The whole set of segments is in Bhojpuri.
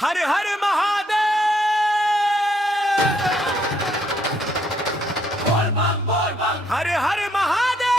हर हर महादेव। बोल बम बोल बम। हर हर महादेव।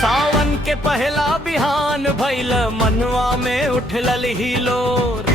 सावन के पहला बिहान भइल मनवा में उठलल ही लोर।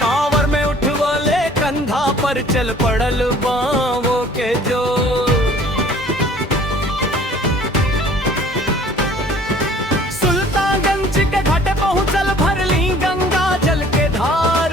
कांवर में उठवले कंधा पर चल पड़ल बावों के जोर। सुल्तानगंज के घाटे पहुंचल भरली गंगा जल के धार।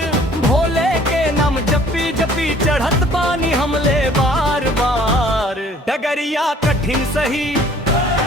भोले के नाम जपी जपी चढ़त पानी हमले बार बार। डगरिया कठिन सही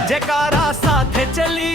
जयकारा साथ चली।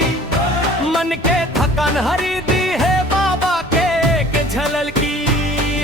मन के थकान हरी दी है बाबा के एक झलल की।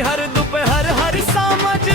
हर दोपहर हर समझ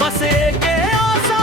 बस के आशा।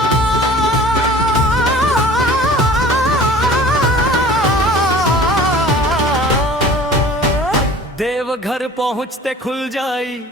देवघर पहुंचते खुल जाई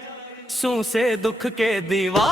सू से दुख के दीवार।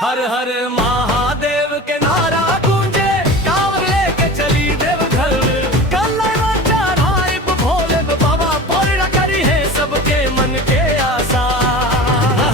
हर हर महादेव के नारा गूंजे कांवर लेके चली देवघर। कल्ला चढ़ाई भोले बाबा पूरा करी है सबके मन के आशा।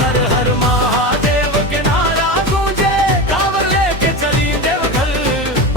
हर हर महादेव के नारा गूंजे कांवर लेके चली देवघर।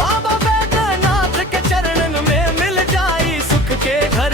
बाबा बैद्यनाथ के चरणन में मिल जाई सुख के घर।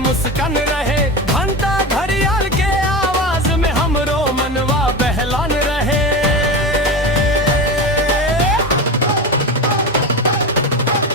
मुस्कान रहे घंटा घड़ियाल के आवाज में हमरो मनवा बहलान रहे।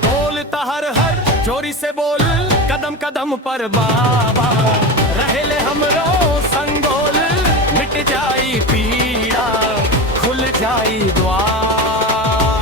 बोल हर हर चोरी से बोल कदम कदम पर बाबा। रहेले हमरो संगोल मिट जाई पीड़ा खुल जाई द्वार।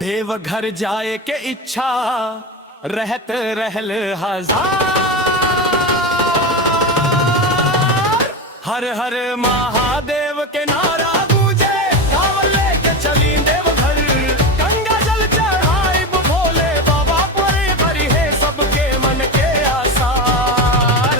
देवघर जाए के इच्छा रहत रहल हजार। हर हर महादेव के नारा गूंजे कांवर लेके चली देवघर। गंगा जल चढ़ाई भोले बाबा पूरी भरी है सबके मन के आशा।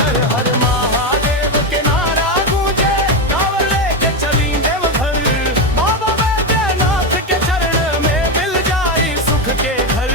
हर हर महादेव के नारा गूंजे कांवर लेके चली देवघर। बाबा बैद्यनाथ के चरण में मिल जाई सुख के घर।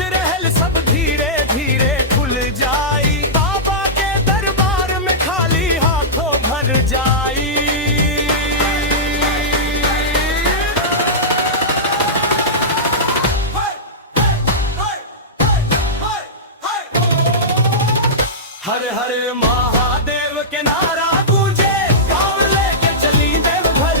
हर हर महादेव के नारा गूंजे कांवर लेके चली देवघर।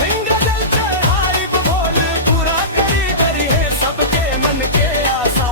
गंगा जल चढ़ाई भोले पूरा करी है सबके मन के आशा।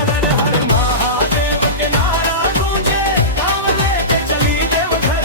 हर हर महादेव के नारा गूंजे कांवर लेके चली देवघर।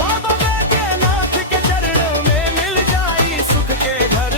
बाबा बैद्यनाथ के चरणों में मिल जाई सुख के घर।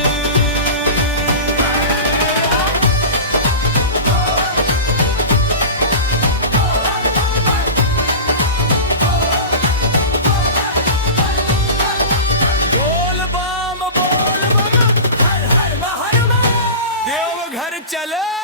चलो